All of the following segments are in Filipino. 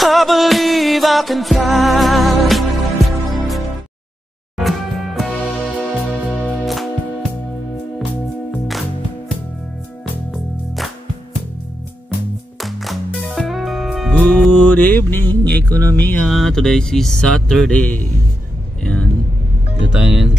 I believe I can fly. Good evening, ekonomiya. Today is Saturday. Ayan. Dito tayo ngayon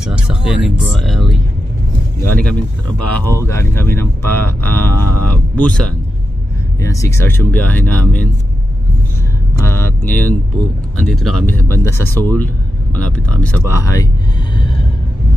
sa sasakyan ni Bro Ellie. Galing kami ng trabaho, galing kami ng Busan. Ayan, 6 hours yung biyahe namin. At ngayon po, andito na kami sa banda sa Seoul. Malapit na kami sa bahay.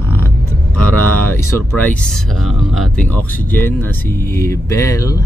At para i-surprise ang ating oxygen na si Belle,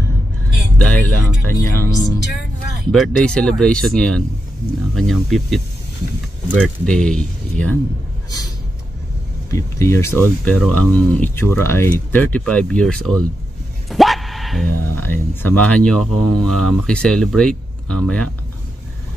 dahil ang kanyang birthday celebration ngayon, ang kanyang 50th birthday. Ayan, 50 years old pero ang itsura ay 35 years old. What? Kaya ayun, samahan nyo akong makiselebrate mamaya.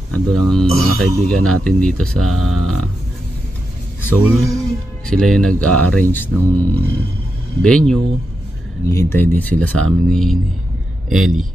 Ando lang mga kaibigan natin dito sa Seoul. Sila yung nag-a-arrange ng venue. Naghihintay din sila sa amin ni Ellie.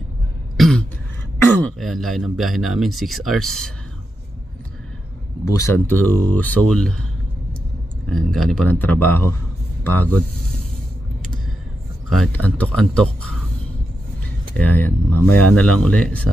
Kaya layo ng biyahe namin, 6 hours Busan to Seoul. Ayan, galing pa ng trabaho, pagod kahit antok-antok. Kaya yan, mamaya na lang uli sa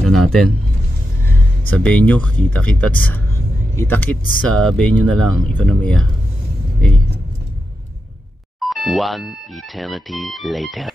ano natin, sa venue. Kita-kits sa venue na lang, ekonomiya. Okay. One eternity later.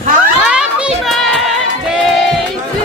Happy birthday to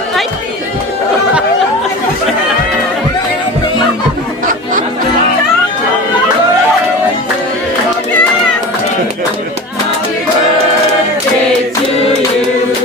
Happy birthday to you.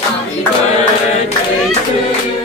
Happy birthday to you.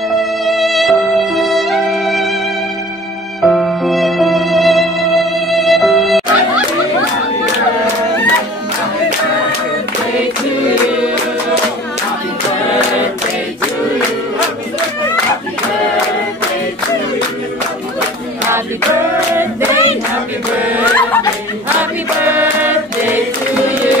Happy birthday, happy birthday, happy birthday to you.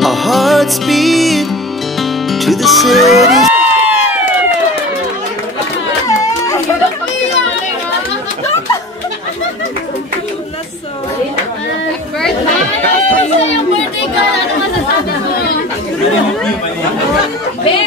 Our hearts beat to the city.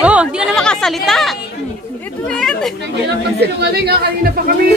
Oh, hindi ka na makasalita. Sinungaling nga, kanina pa kami.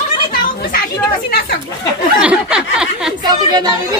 Kanita ako pa sa akin, di ba sinasagot? Sabi ka namin.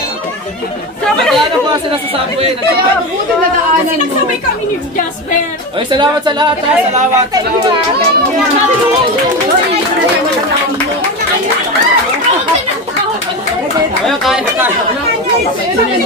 Sabi na po sila sa subway. Kaya buti nadaanan mo. Nagsabay kami ni Jasper. Ay, salamat sa lahat. Salamat. Ayun, kain.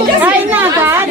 Kain na agad.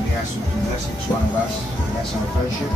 We ask you to bless each one of us, bless our friendship,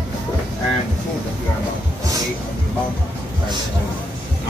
and the food that we are about to take on the mount of Christ.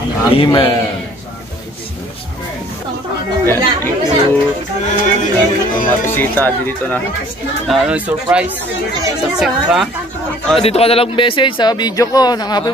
Amen. Thank you. Mga bisita dito na ano, surprise sa ha? Dito ka na lang message sa video ko ng happy.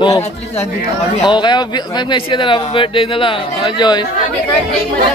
Oh, at least nandito kami. Oh, kaya may message ka na lang, happy birthday na lang. Enjoy. Happy birthday mo na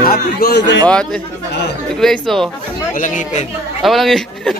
Happy golden. Oh, ate Grace, oh. Walang ipin. Walang ipin.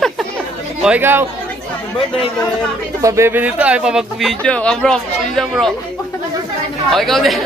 Oh, ikaw. Happy birthday, man. Pa-baby dito ay pa mag-video. Bro, video bro. Oh, ikaw din.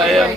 Ayun.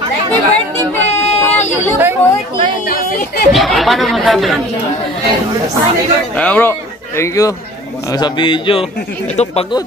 Happy birthday, Belle! You look 40! Paano masabi? Ayun bro, thank you. Ang sa video. Ito pagod.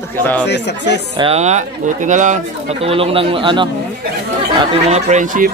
Success. Kaya nga, buti na lang patulong ng ano ating mga friendship.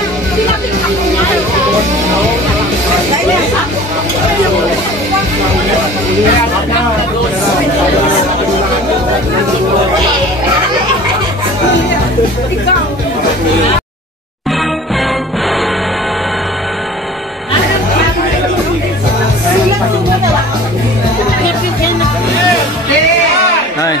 Nine,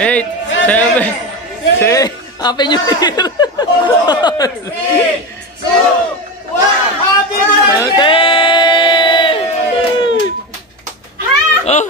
8, 7, 6. Happy New Year! 3, 2, 1, Happy New Year! Oh!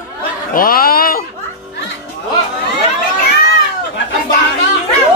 Wow!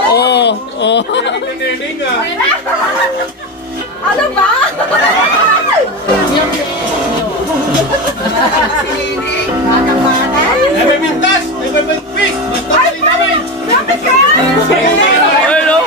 Oh! Oh! Ano ba? May mintas! May pagpis! Ay, Ano?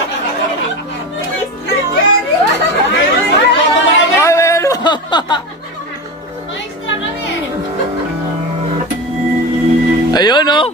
Ayun, oh!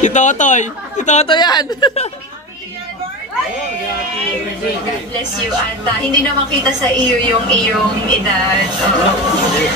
Itotoy! Itotoy yan! God bless you at hindi na makita sa iyo yung iyong edad.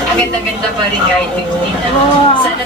Ang ganda-ganda pa rin kahit 15 na. Sana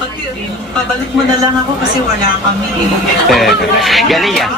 pabalik mo na lang ako kasi wala kami. Galing yan.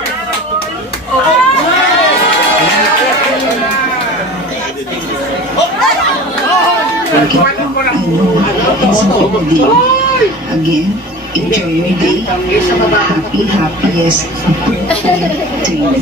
Again, enjoy your day. Happy, happiest birthday to you on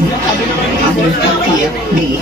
your 50th day.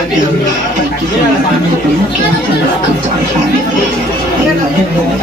Again, thank you for loving me and welcome to our family. I love you both.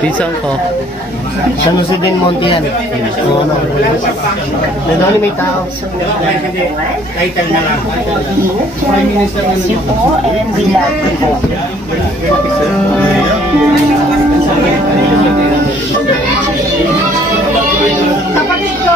Pinsang ko. San Jose del Monte yan. O ano. Doon may tao. Title na lang. Bless you all and we love you all. Kapatid ko.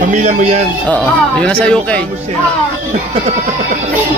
Pamilya mo yan. Oo. Yung nasa UK.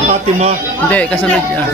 Ate mo. Hindi, kasunod siya.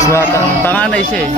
Swata. Panganay siya eh.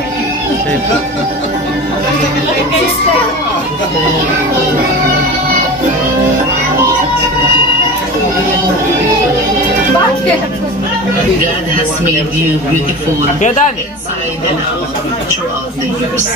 God has made you beautiful Gadan! inside and out throughout the years.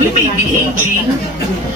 We may be aging,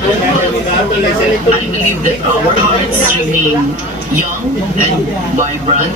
but I believe that our hearts remain young and vibrant.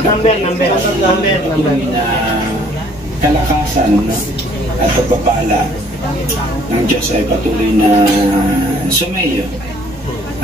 Number. Kalakasan at pagpapala ng Diyos ay patuloy na sumayo.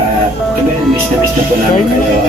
At miss na po namin kayo.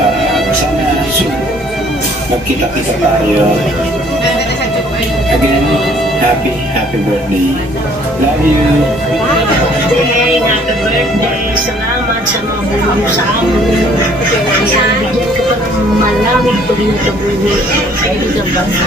Sana soon magkita-kita tayo. Again, happy birthday. Love you. Happy birthday! Salamat sa mga bulong sa amin. Bigyan ko pa ng malamig pag nakabuhay sa ibang bansa.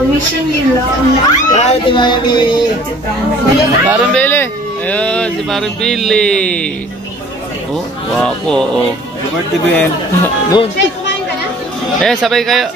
Wishing you long life. Hi, Ate Miami. Parang Billy! Ayun, si Parang Billy! Oh, wapo, oh. Birthday ko yan. Doon. Eh, sabay kayo.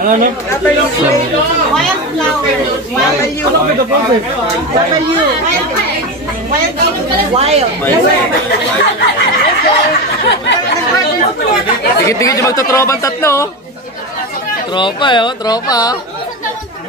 Ano? Tigit-tigit yung magtotropang tatlo. Tropa eh, oh, tropa.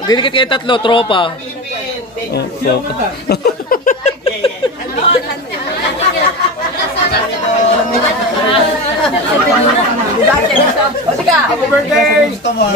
Didikit kayo tatlo, tropa. Oh, tropa. Happy birthday! Happy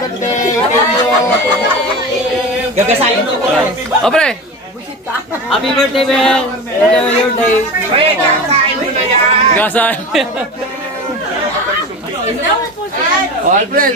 birthday! Gagasahin ko po. O pre! Happy birthday, Ben! Enjoy your day. Gagasahin. Oh, Alfred!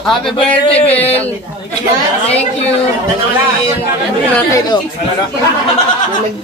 Happy birthday, Bill! Thank you! Ano natin, oh?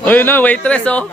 O yun na, waitress, oh.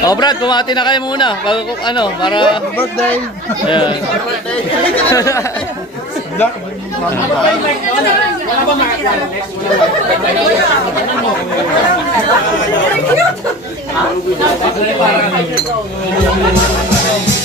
Oh Brad, pumati na kayo muna bago ano, para Birthday! ayan.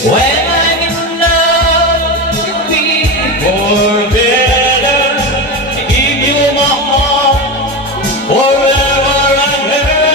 When I'm in love with people better, give you my heart forever and ever.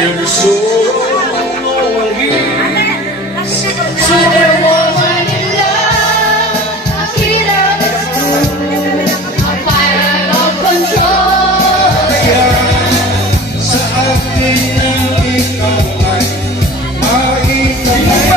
You're so lonely. So there was an in love, a freedom, a fire of control. Sa akin ang ikaw ay makikita.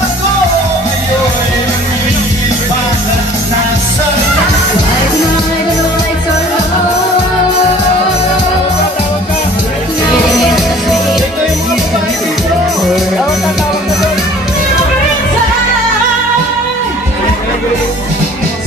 Ako ngayon parang nasa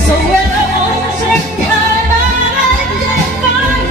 so when I want to come out, I find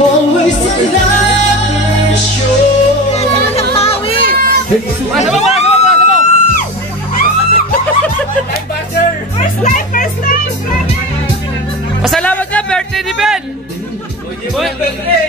always a love show. Pasalamat ka, birthday ni Ben! Birthday!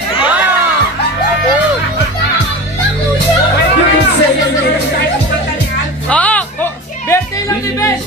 Ah! Oh, birthday lang ni Ben!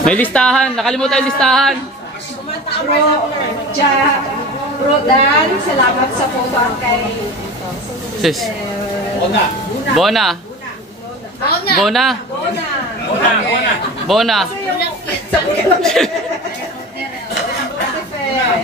May listahan, nakalimutan yung listahan. Rodan, salamat sa photo at kay Sis. Bona.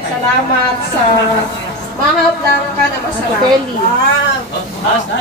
salamat sa mahaplang ka na masarap.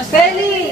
Feli.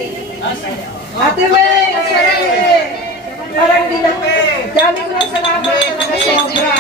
Ate May, parang di na. Dami ko ng salamat talaga sobra.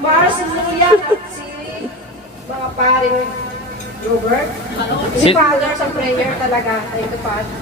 Mars, Luya, at si mga paring Robert. Si Father sa prayer talaga. Thank you, Father.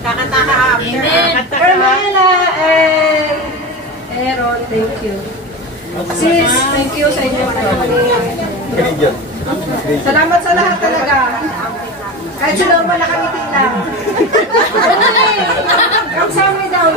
Kakanta ka after. Carmela and Aaron, thank you. Sis, thank you sa inyo. Salamat sa lahat talaga. Kahit si Norma nakangiti lang. Kamsami daw.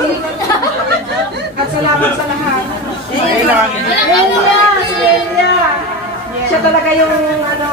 At salamat sa lahat. Elia. Siya talaga yung ano.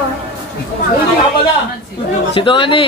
Si Tony.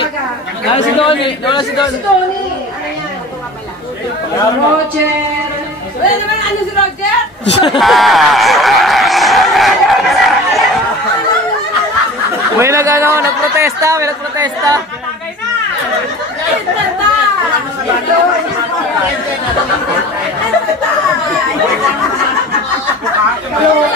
Si Tony. Si Tony. Ano yan? Roger. Wala naman ano si Roger? May nagprotesta.